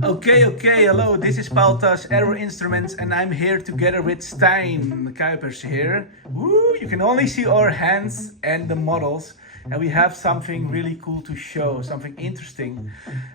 Okay, hello, this is Paltas Aero Instruments and I'm here together with Stijn Kuipers here. Woo, you can only see our hands and the models and we have something really cool to show, something interesting.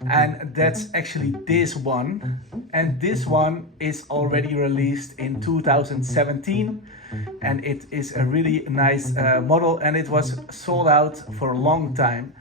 And that's actually this one. And this one is already released in 2017 and it is a really nice model and it was sold out for a long time.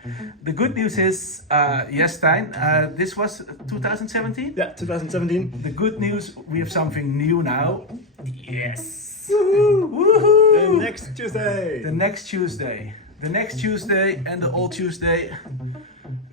The good news is, yes Stijn, this was 2017? Yeah, 2017. The good news, we have something new now. Yes! Woohoo! Woohoo! The next Tuesday! The next Tuesday. The next Tuesday and the old Tuesday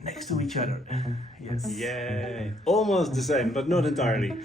next to each other. Yes. Yay! Almost the same, but not entirely.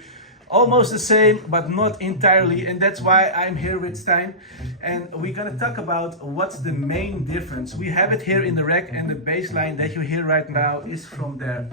Almost the same, but not entirely, and that's why I'm here with Stijn. And we're gonna talk about what's the main difference. We have it here in the rack, and the bass line that you hear right now is from there.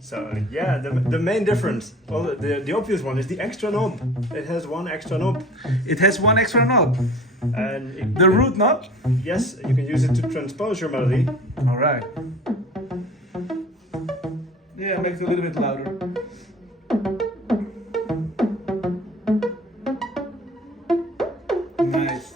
So yeah, the main difference, well, the obvious one is the extra knob. It has one extra knob. It has one extra knob. And The root knob? yes, you can use it to transpose your melody. All right. Yeah, make it a little bit louder. Nice.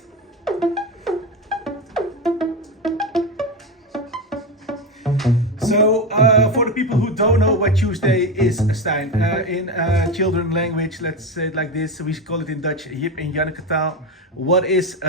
So, for the people who don't know what Tuesday is, Stijn, in children language, let's say it like this, we call it in Dutch, Jip en Janneke taal. What is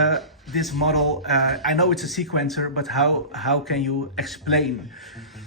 this model? I know it's a sequencer, but how can you explain?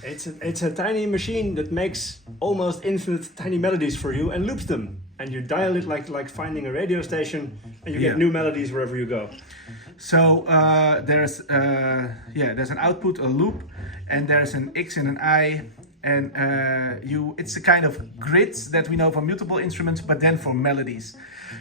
It's a tiny machine that makes almost infinite tiny melodies for you and loops them. And you dial it like finding a radio station, and you get new melodies wherever you go. So there's an output, a loop, and there's an X and an I, and it's a kind of grids that we know from mutable instruments, but then for melodies.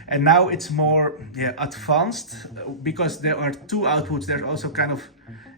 And now it's more advanced because there are two outputs. There's also kind of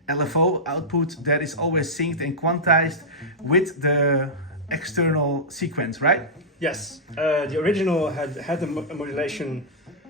LFO output that is always synced and quantized with the external sequence, right? Yes, the original had a modulation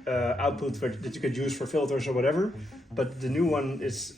output that you could use for filters or whatever, but the new one is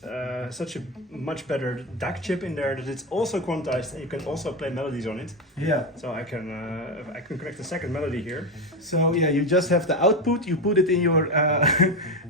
such a much better DAC chip in there that it's also quantized and you can also play melodies on it. Yeah. So I can connect a second melody here. So yeah, you just have the output, you put it in your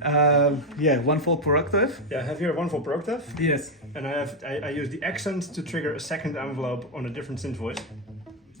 1 volt per octave. Yeah, I have here 1 volt per octave. Yes. And I use the accent to trigger a second envelope on a different synth voice.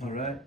All right.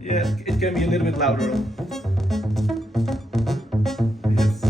Yeah, it can be a little bit louder. Yes.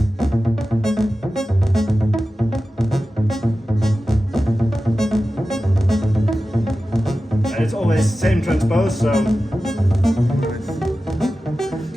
And it's always same transpose, so Nice.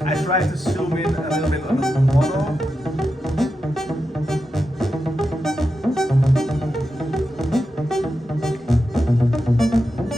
I try to zoom in a little bit on the model.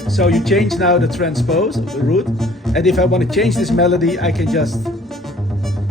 So you change now the transpose of the root, and if I want to change this melody, I can just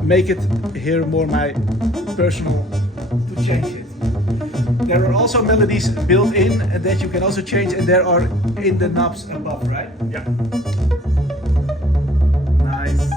make it here more my personal to change it. There are also melodies built in that you can also change, and there are in the knobs above, right? yeah. Nice.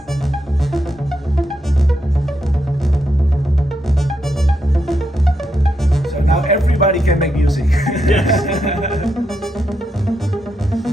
So now everybody can make music. Yes.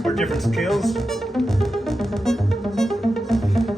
Or different scales.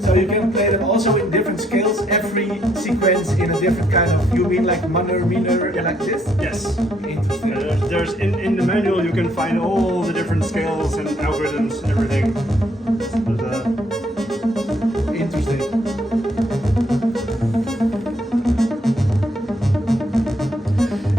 So you can play them also in different scales, every sequence in a different kind of, you mean like minor, like this? Yes. Interesting. There's in the manual you can find all the different scales and algorithms and everything. But, Interesting.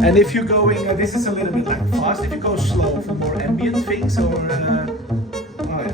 And if you're going, this is a little bit like fast, if you go slow for more ambient things or, oh yeah.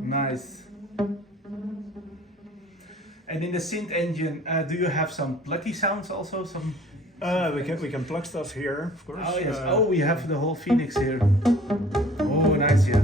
Nice. And in the synth engine, do you have some plucky sounds also? Some? we can plug stuff here, of course. Oh yes. Oh, we have the whole Phoenix here. Oh, nice, yeah.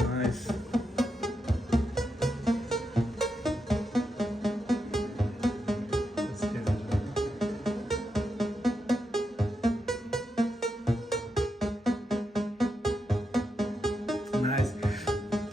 Nice.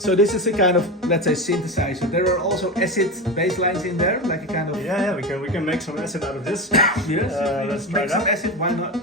So this is a kind of, let's say, synthesizer. There are also acid bass lines in there, like a kind of. Yeah, we can make some acid out of this. Yes. Let's try Make that. some acid. Why not?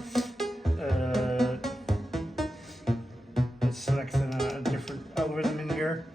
Let's select a different algorithm in here.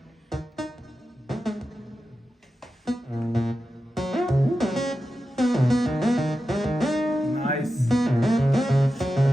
Nice.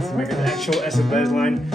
Let's make an actual acid bass line.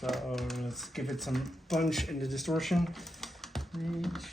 So let's give it some punch in the distortion. Nice.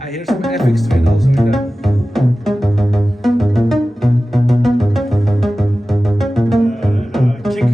I hear some FX twin also in there. Kick.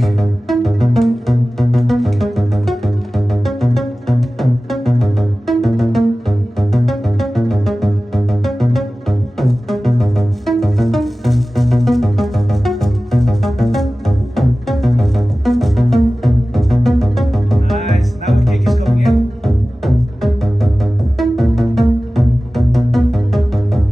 Nice. Now a kick is coming in.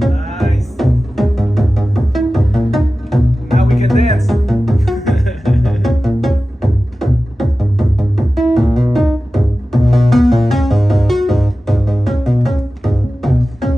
Nice. Now we can dance.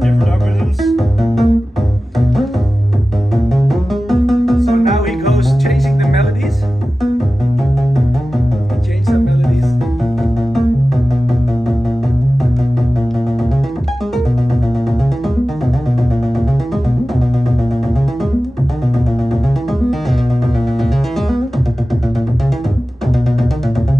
Different algorithms. So now he goes changing the melodies. He changed the melodies.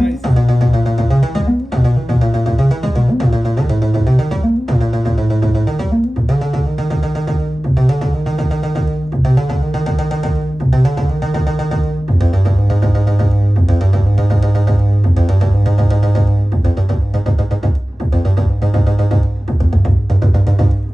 Nice.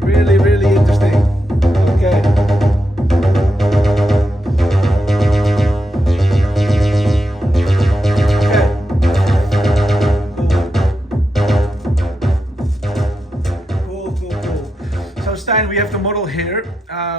Really, really interesting. Okay. Okay. Cool. So Stijn, we have the model here.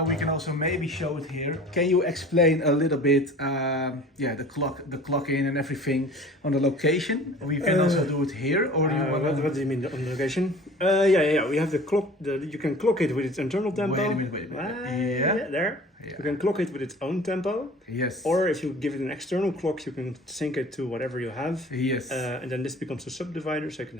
We can also maybe show it here. Can you explain a little bit, the clock in and everything on the location? We can also do it here, or do you want What do you mean on the location? Yeah. We have the clock. You can clock it with its internal tempo. Wait a minute. Yeah. There. Yeah. You can clock it with its own tempo. Yes. Or if you give it an external clock, you can sync it to whatever you have. Yes. And then this becomes a subdivider, so you can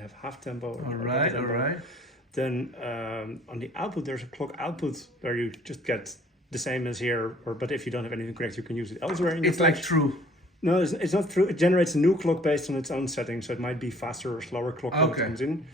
have half tempo. Or double All tempo. right. Then on the output, there's a clock output where you just get the same as here. But if you don't have anything correct, you can use it elsewhere. In your It's like flash. true. No, it's not true. It generates a new clock based on its own setting, so it might be faster or slower clock when it Okay. comes in.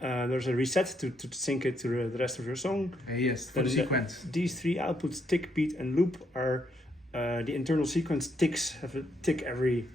There's a reset to sync it to the rest of your song. Yes, for the Then sequence. These three outputs, tick, beat, and loop, are the internal sequence ticks have a tick every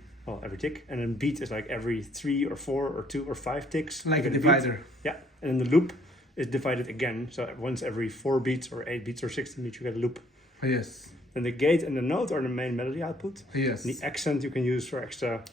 tick, and then beat is like every 3 or 4 or 2 or 5 ticks. Like You a get beat. divider. Yeah, and then the loop is divided again. So once every 4 beats or 8 beats or 16 beats, you get a loop. Yes. Then the gate and the note are the main melody output. Yes. And the accent you can use for extra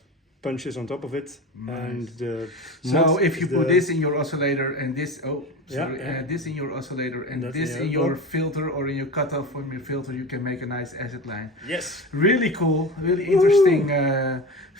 punches on top of it. Nice. And the So mod if is you put this in your oscillator and this, Yeah. this in your oscillator and That this in in your your filter or in your cutoff from your filter, you can make a nice acid line. Yes. Really cool, really interesting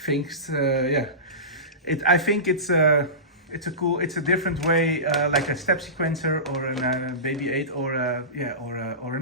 things. I think it's a different way, like a step sequencer or a baby 8 or a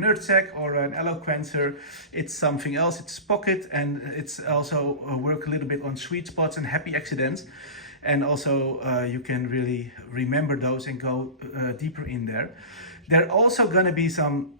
nerdsack or an eloquencer. It's something else. It's pocket, and it's also work a little bit on sweet spots and happy accidents, and also you can really remember those and go deeper in there. There also gonna be some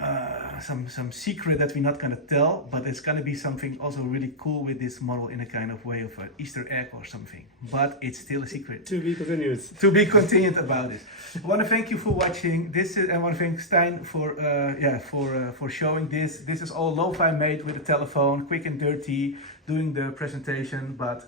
secret that we're not gonna tell, but it's gonna be something also really cool with this model in a kind of way of an Easter egg or something. But it's still a secret. To be continued. To be continued about it. I want to thank you for watching. I want to thank Stijn for showing this. This is all lo-fi made with a telephone, quick and dirty, doing the presentation. But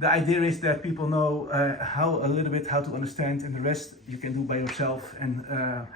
the idea is that people know how a little bit how to understand, and the rest you can do by yourself and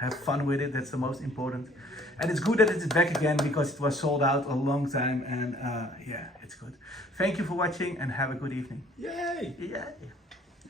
have fun with it. That's the most important. And it's good that it's back again because it was sold out a long time, and yeah, it's good. Thank you for watching and have a good evening. Yay! Yay!